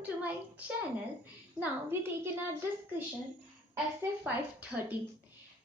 welcome to my channel. Now we take in our discussion Essay 530.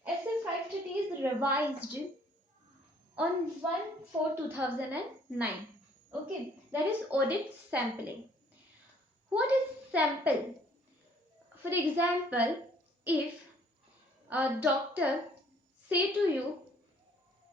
Essay 530 is revised on 1/4/2009. Okay, that is audit sampling. What is sample? For example, if a doctor say to you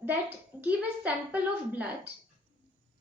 that give a sample of blood,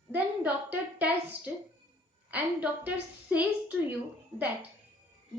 then doctor test and doctor says to you that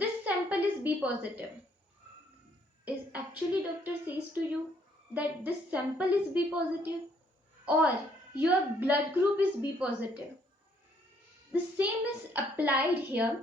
this sample is B positive. Is actually doctor says to you that this sample is B positive or your blood group is B positive. The same is applied here.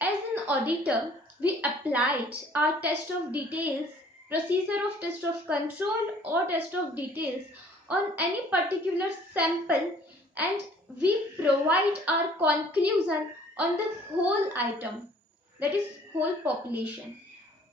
As an auditor, we applied our test of details, procedure of test of control or test of details on any particular sample, and we provide our conclusion on the whole item, that is whole population.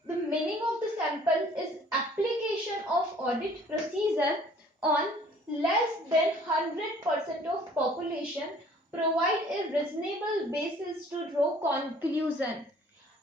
The meaning of the sample is application of audit procedure on less than 100% of population. Provide a reasonable basis to draw conclusion.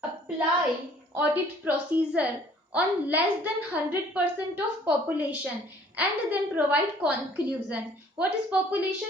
Apply audit procedure on less than 100% of population and then provide conclusion. What is population?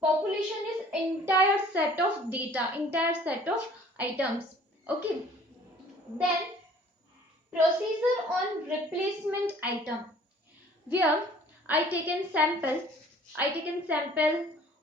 Population is entire set of data, entire set of items. Okay. Then procedure on replacement item, where I taken sample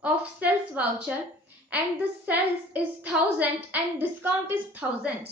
of sales voucher and the sales is 1000 and discount is 1000.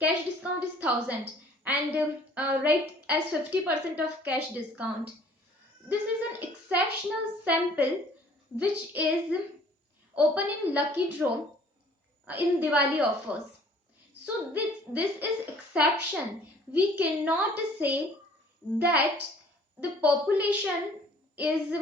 Cash discount is 1000 and rate as 50% of cash discount. This is an exceptional sample which is open in lucky draw in Diwali offers. So this is exception. We cannot say that the population is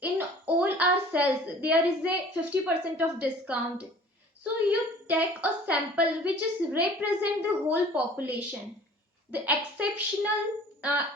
in all our cells there is a 50% of discount. So you take a sample which is represent the whole population. The exceptional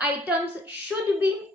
items should be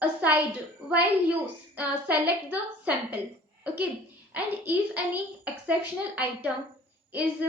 aside while you select the sample. Okay, and if any exceptional item is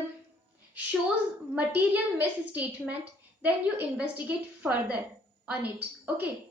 shows material misstatement, then you investigate further on it. Okay,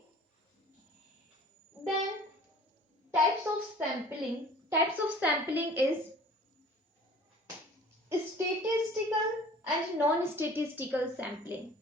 then types of sampling. Types of sampling is statistical and non-statistical sampling.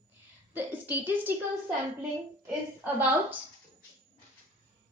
The statistical sampling is about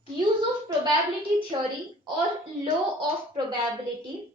use of probability theory or law of probability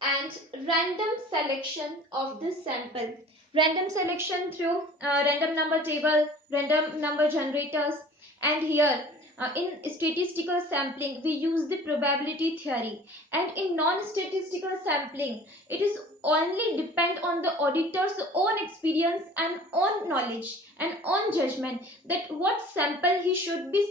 and random selection of the sample. Random selection through random number table, random number generators, and here in statistical sampling we use the probability theory, and in non-statistical sampling it is only depend on the auditor's own experience and own knowledge and own judgment that what sample he should be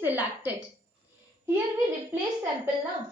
selected. Here we replace sample now.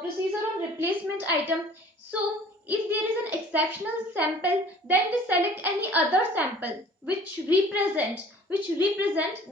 Procedure on replacement item. So if there is an exceptional sample, then we select any other sample which represent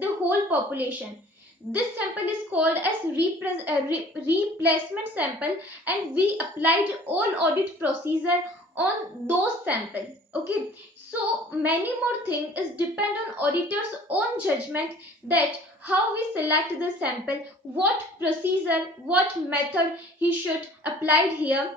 the whole population. This sample is called as replacement sample, and we applied all audit procedure on those sample. Okay, so many more things is depend on auditor's own judgment that how we select the sample, what procedure, what method he should apply here.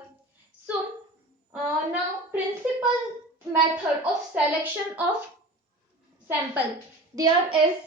So now principal method of selection of sample, there is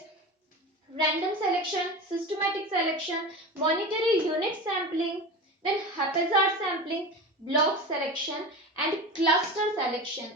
random selection, systematic selection, monetary unit sampling, then haphazard sampling, block selection, and cluster selection.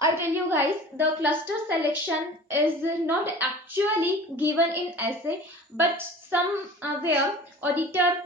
I tell you guys, the cluster selection is not actually given in essay, but somewhere auditor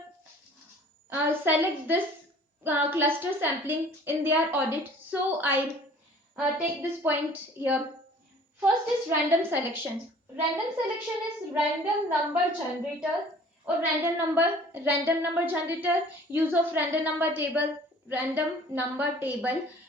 select this cluster sampling in their audit. So I take this point here. First is random selection. Random selection is random number generator or random number generator, use of random number table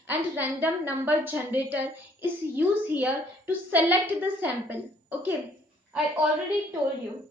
and random number generator is used here to select the sample. Okay, I already told you.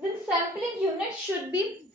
Then sampling unit should be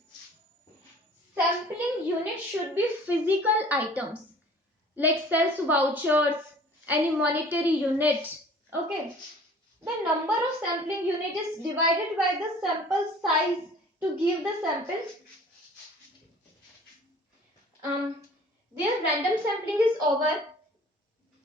sampling unit should be physical items like sales vouchers, any monetary unit. Okay. The number of sampling unit is divided by the sample size to give the sample. Their random sampling is over.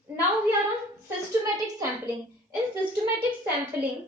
Now we are on systematic sampling. In systematic sampling,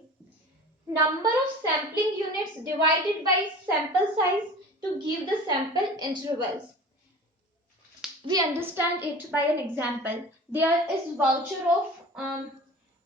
number of sampling units divided by sample size to give the sample intervals. We understand it by an example. There is voucher of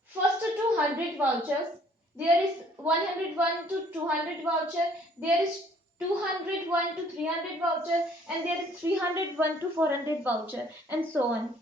first to 100 vouchers. There is 101 to 200 voucher. There is 201 to 300 voucher, and there is 301 to 400 voucher, and so on.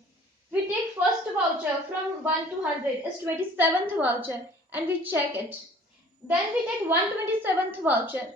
We take first voucher from 1 to 100 is 27th voucher, and we check it. Then we take 127th voucher.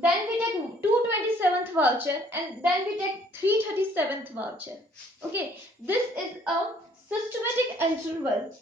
Then we take 227th voucher, and then we take 337th voucher. Okay, this is a systematic interval.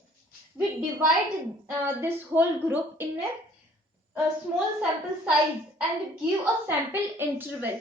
We divide this whole group in a small sample size and give a sample interval,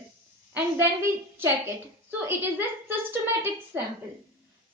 and then we check it. So it is a systematic sample,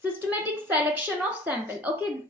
systematic selection of sample. Okay.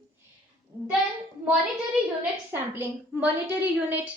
Then monetary unit sampling. Monetary unit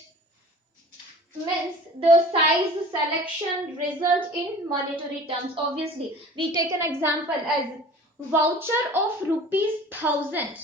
means the size selection result in monetary terms. Obviously, we take an example as voucher of rupees 1000,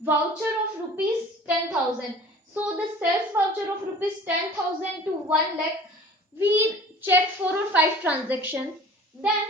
voucher of rupees 10,000. So the sales voucher of rupees 10,000 to 1 lakh, we check 4 or 5 transactions. Then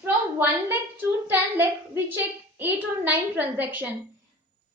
from 1 lakh to 10 lakh, we check 8 or 9 transactions.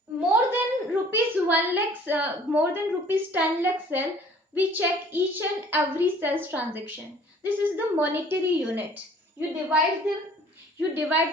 More than rupees 1 lakh, more than rupees 10 lakh sell, we check each and every sales transaction. This is the monetary unit. You divide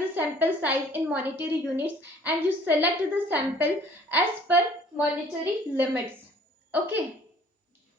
the sample size in monetary units, and you select the sample as per monetary limits. Okay.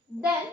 Then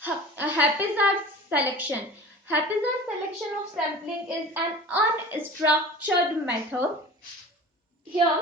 haphazard selection. Haphazard selection of sampling is an unstructured method. Here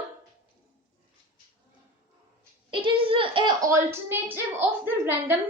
it is a alternative of the random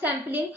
sampling.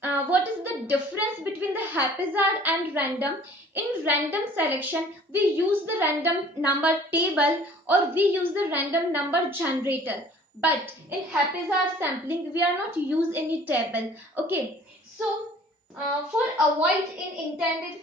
What is the difference between the haphazard and random? In random selection, we use the random number table or we use the random number generator. But in haphazard sampling, we are not use any table. Okay. So for avoid in intended,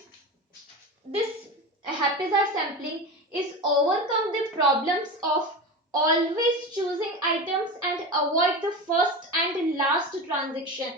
this haphazard sampling is overcome the problems of always choosing items and avoid the first and last transaction.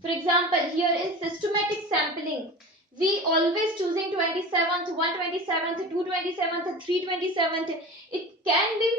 For example, here in systematic sampling, we always choosing 27th, 127th, 227th, 327th. It can be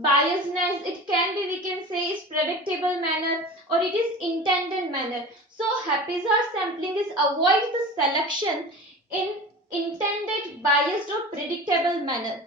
biasness, it can be, we can say, is predictable manner, or it is intended manner. So haphazard sampling is avoid the selection in intended, biased or predictable manner.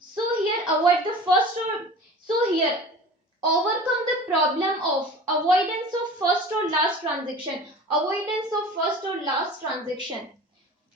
So here avoid the first or, so here overcome the problem of avoidance of first or last transaction, avoidance of first or last transaction.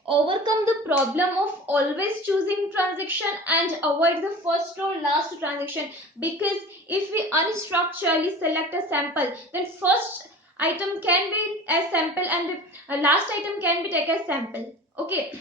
Overcome the problem of always choosing transaction and avoid the first or last transaction, because if we unstructurally select a sample, then first item can be as sample and last item can be taken as sample. Okay.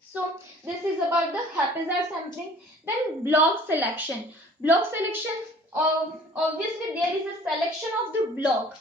So this is about the haphazard sampling. Then block selection. Block selection, obviously there is a selection of the block.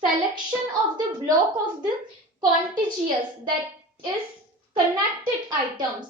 Selection of the block of the contiguous, that is connected items.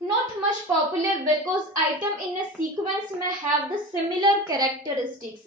Not much popular because item in a sequence may have the similar characteristics.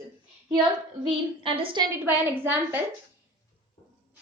Here we understand it by an example.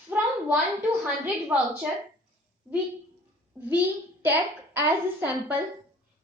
From 1 to 100 voucher, we take as a sample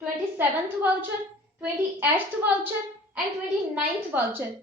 27th voucher, 28th voucher and 29th voucher.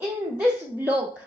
In this block,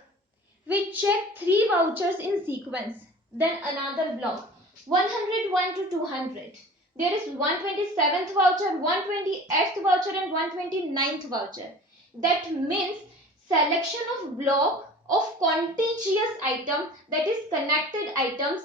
we check 3 vouchers in sequence. Then another block, 101 to 200. There is 127th voucher, 128th voucher and 129th voucher. That means selection of block of contiguous item, that is connected items,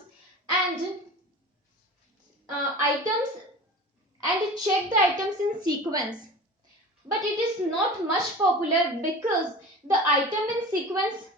and items, and check the items in sequence. But it is not much popular because the item in sequence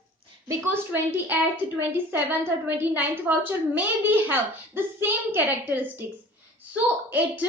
because 28th, 27th or 29th voucher maybe have the same characteristics. So it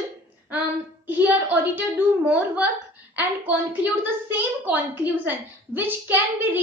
here auditor do more work and conclude the same conclusion which can be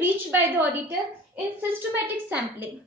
reached by the auditor in systematic sampling.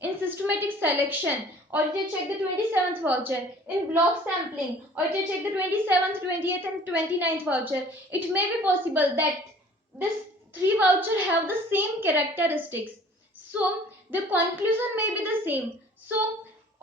In systematic selection, auditor check the 27th voucher. In block sampling, auditor check the 27th, 28th and 29th voucher. It may be possible that this three voucher have the same characteristics. So the conclusion may be the same. So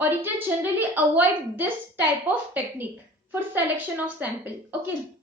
auditor generally avoid this type of technique for selection of sample. Okay.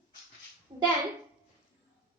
Then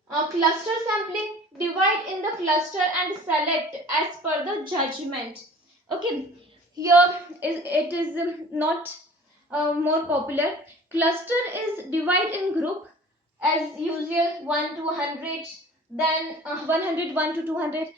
cluster sampling, divide in the cluster and select as per the judgment. Okay, here it is not more popular. Cluster is divide in group as usual 1 to 100, then 101 to 200,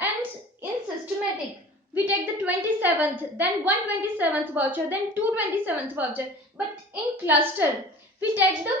and in systematic we take the 27th, then 127th voucher, then 227th voucher. But in cluster we take the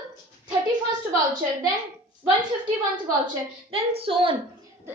31st voucher, then 151st voucher, then so on.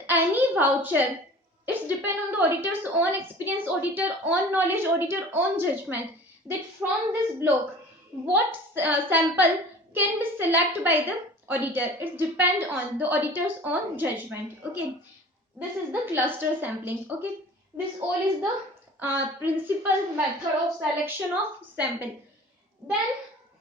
Any voucher, it's depend on the auditor's own experience, auditor own knowledge, auditor own judgment, that from this block what sample can be selected by the auditor. It depend on the auditor's own judgment. Okay, this is the cluster sampling. Okay, this all is the principal method of selection of sample. Then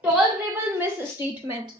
tolerable misstatement.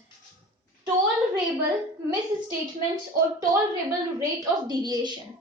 Tolerable misstatement or tolerable rate of deviation.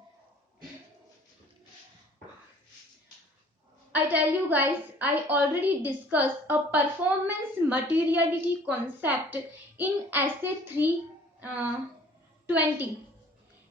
I tell you guys, I already discussed a performance materiality concept in essay 320.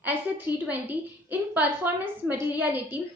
Essay 320 in performance materiality.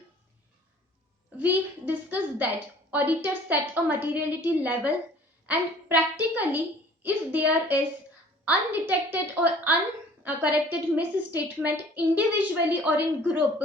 We discussed that auditors set a materiality level, and practically if there is undetected or uncorrected misstatement individually or in group,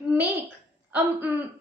make a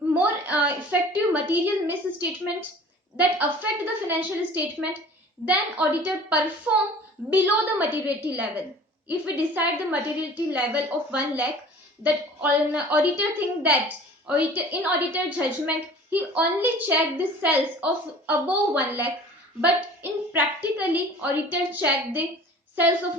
more effective material misstatement that affect the financial statement, then auditor perform below the materiality level. If we decide the materiality level of 1 lakh, that auditor think that in auditor judgment he only check the cells of above 1 lakh, but in practically auditor check the cells of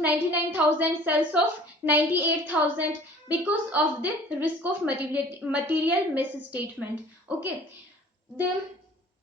99,000, cells of 98,000, because of the risk of material misstatement. Okay, the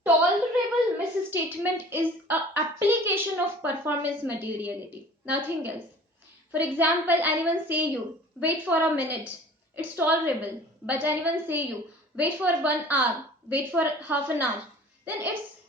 tolerable misstatement is a application of performance materiality, nothing else. For example, anyone say you wait for a minute, it's tolerable. But anyone say you wait for 1 hour, wait for half an hour, then it's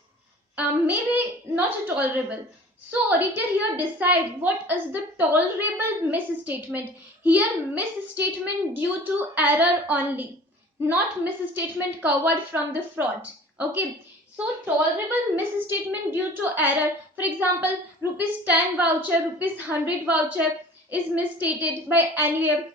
maybe not tolerable. So auditor here decide what is the tolerable misstatement. Here misstatement due to error only, not misstatement covered from the fraud. Okay, so tolerable misstatement due to error. For example, rupees 10 voucher, rupees 100 voucher is misstated by anywhere.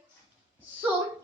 So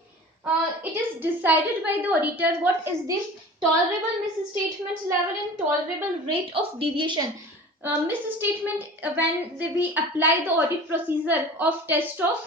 it is decided by the auditor what is the tolerable misstatement level and tolerable rate of deviation. Misstatement when we apply the audit procedure of test of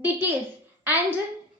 details, and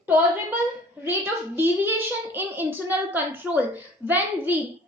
tolerable rate of deviation in internal control when we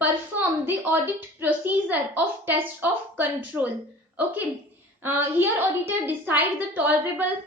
perform the audit procedure of test of control. Okay, here auditor decide the tolerable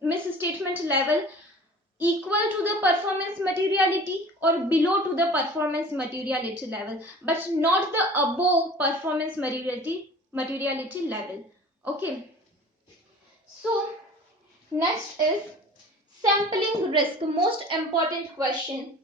misstatement level equal to the performance materiality or below to the performance materiality level, but not the above performance materiality level. Okay, so next is sampling risk, most important question.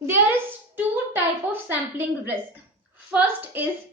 There is two type of sampling risk. First is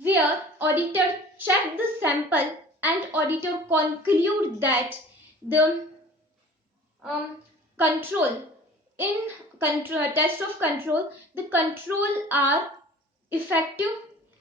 where auditor check the sample and auditor conclude that the control in test of control, the control are effective,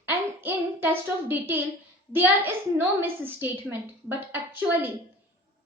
and in test of detail there is no misstatement, but actually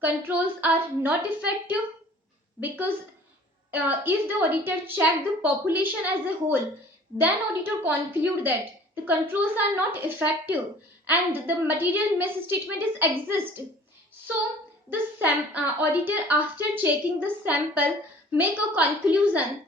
controls are not effective, because if the auditor check the population as a whole, then auditor conclude that the controls are not effective and the material misstatement is exist. So the auditor, after checking the sample, make a conclusion,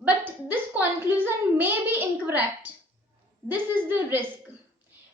but this conclusion may be incorrect. This is the risk,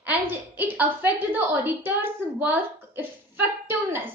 and it affects the auditor's work effectiveness.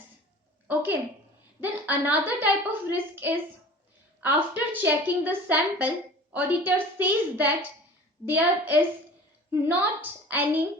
Okay. Then another type of risk is, after checking the sample, auditor says that there is not any,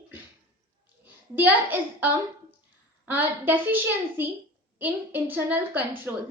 there is a deficiency in internal control,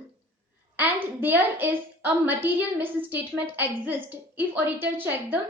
and there is a material misstatement exist if auditor check the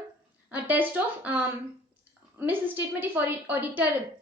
test of misstatement, if auditor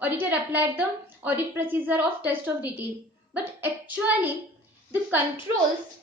auditor applied the audit procedure of test of detail, but actually the controls,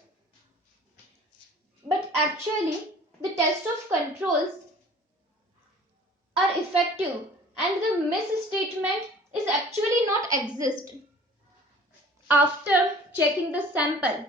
but actually the test of controls are effective and the misstatement is actually not exist. After checking the sample,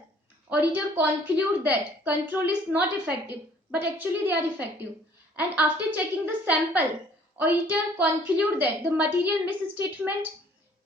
auditor conclude that control is not effective, but actually they are effective. And after checking the sample, auditor conclude that the material misstatement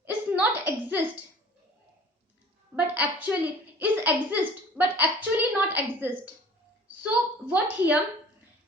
is not exist, but actually is exist, but actually not exist. So what here?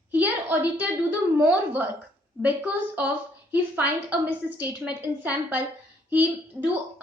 Here auditor do the more work, because of he find a misstatement in sample. He do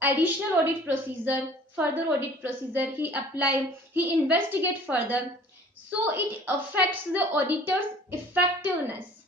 additional audit procedure, further audit procedure. He apply, he investigate further. So it affects the auditor's effectiveness.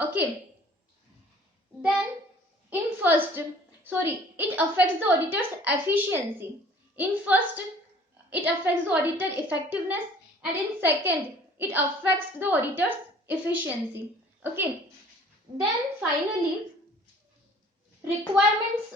Okay. Then in first, sorry, it affects the auditor's efficiency. In first, it affects the auditor effectiveness, and in second, it affects the auditor's efficiency. Okay. Then finally, requirements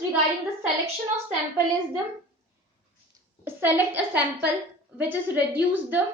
regarding the selection of sample is the select a sample which is reduce the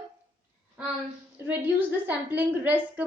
sampling risk,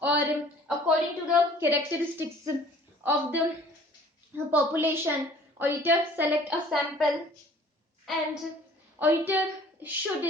or according to the characteristics of the population, auditor select a sample, and auditor should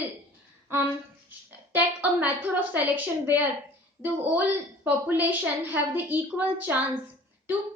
take a method of selection where the whole population have the equal chance to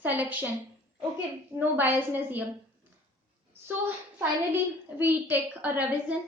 selection. Okay, no biasness here. So finally we take a revision.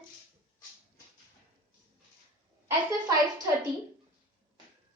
SA 530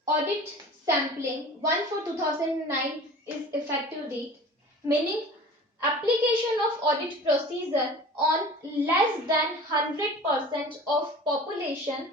audit sampling 1 for 2009 is effective date, meaning application of audit procedure on less than 100% of population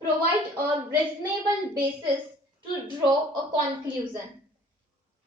provide a reasonable basis to draw a conclusion.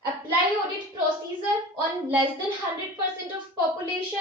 Apply audit procedure on less than 100% of population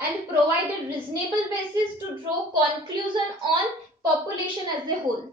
and provide a reasonable basis to draw conclusion on population as a whole.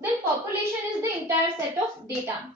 Then population is the entire set of data.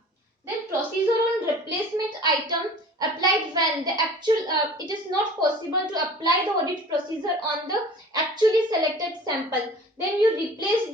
Then procedure on replacement item applied when the actual it is not possible to apply the audit procedure on the actually selected sample. Then you replace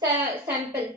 the sample.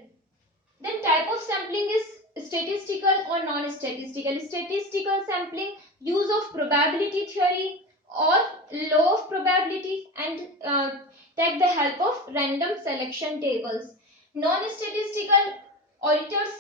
Then type of sampling is statistical or non-statistical. Statistical sampling, use of probability theory or law of probability, and take the help of random selection tables. Non-statistical, auditor's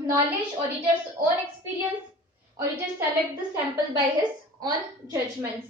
knowledge, auditor's own experience. Auditor select the sample by his own judgments.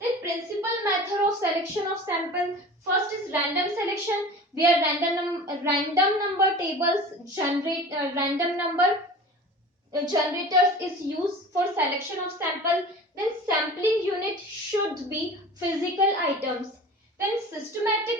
Then principal method of selection of sample. First is random selection, where random number tables generate random number generators is used for selection of sample. Then sampling unit should be physical items. Then systematic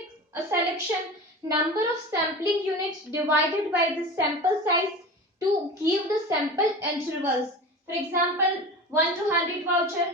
selection, number of sampling units divided by the sample size to give the sample intervals. For example, 1 to 100 voucher,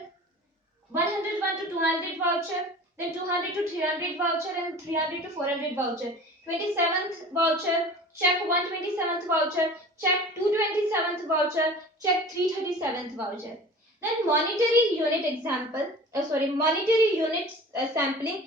101 to 200 voucher, then 200 to 300 voucher, and 300 to 400 voucher. 27th voucher, check 127th voucher, check 227th voucher, check 337th voucher. Then monetary unit example, monetary unit sampling.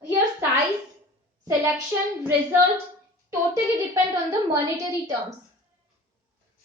Here size, selection, result totally depend on the monetary terms.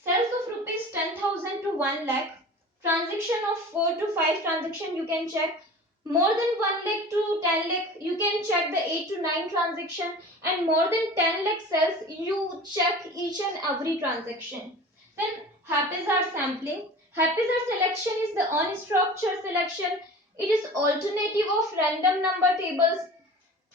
Sales of rupees 10,000 to 1 lakh, transaction of 4 to 5 transaction you can check, more than 1 lakh to 10 lakh you can check the 8 to 9 transaction, and more than 10 lakh sales you check each and every transaction. Then haphazard sampling, Haphazard selection is the unstructured selection. It is alternative of random number tables,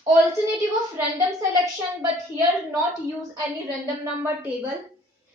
alternative of random selection, but here not use any random number table.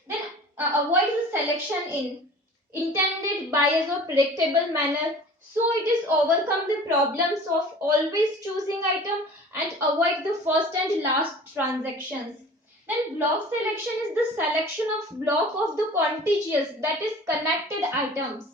Then avoid the selection in intended bias or predictable manner. So it is overcome the problems of always choosing item and avoid the first and last transactions. Then block selection is the selection of block of the contiguous, that is connected items.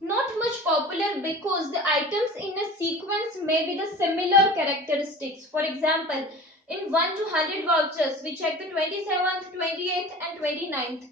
Not much popular because the items in a sequence may be the similar characteristics. For example, in 1 to 100 vouchers, we check the 27th, 28th and 29th.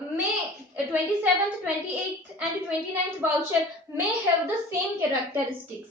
May 27th, 28th and 29th voucher may have the same characteristics.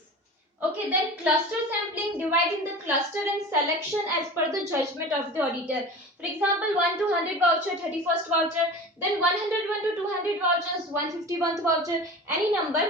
Okay, then cluster sampling, dividing the cluster and selection as per the judgment of the auditor. For example, 1 to 100 voucher, 31st voucher, then 101 to 200 vouchers, 151st voucher, any number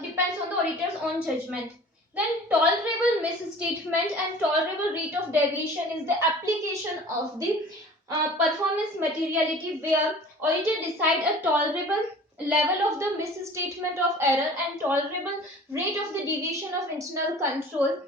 depends on the auditor's own judgment. Then tolerable misstatement and tolerable rate of deviation is the application of the performance materiality, where auditor decide a tolerable level of the misstatement of error and tolerable rate of the deviation of internal control.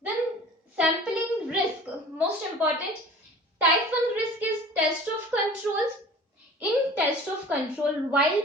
Then sampling risk, most important. Type 1 risk is test of controls. In test of control, while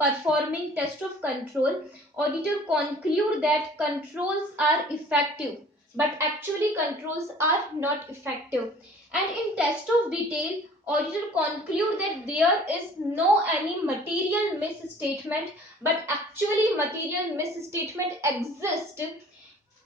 performing test of control, auditor conclude that controls are effective, but actually controls are not effective. And in test of detail, auditor conclude that there is no any material misstatement, but actually material misstatement exists.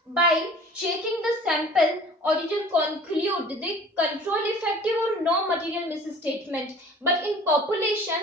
By checking the sample, auditor conclude the control effective or no material misstatement. But in population,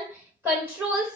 controls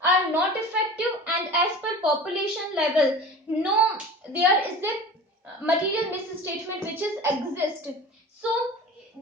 are not effective, and as per population level, no, there is a material misstatement which is exist. So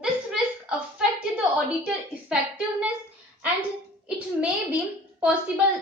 this risk affected the auditor effectiveness, and it may be possible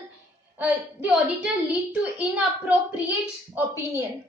the auditor lead to inappropriate opinion.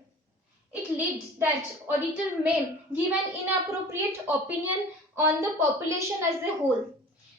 It leads that auditor may give an inappropriate opinion on the population as a whole.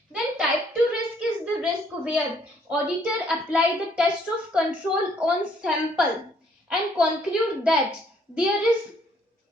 Then type 2 risk is the risk where auditor apply the test of control on sample and conclude that there is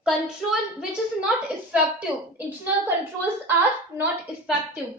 control which is not effective. Internal controls are not effective.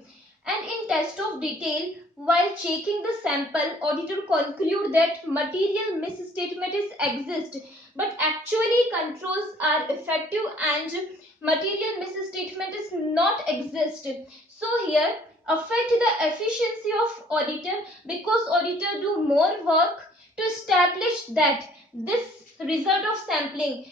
And in test of detail, while checking the sample, auditor conclude that material misstatement is exist, but actually controls are effective and material misstatement is not exist. So here affect the efficiency of auditor, because auditor do more work to establish that this result of sampling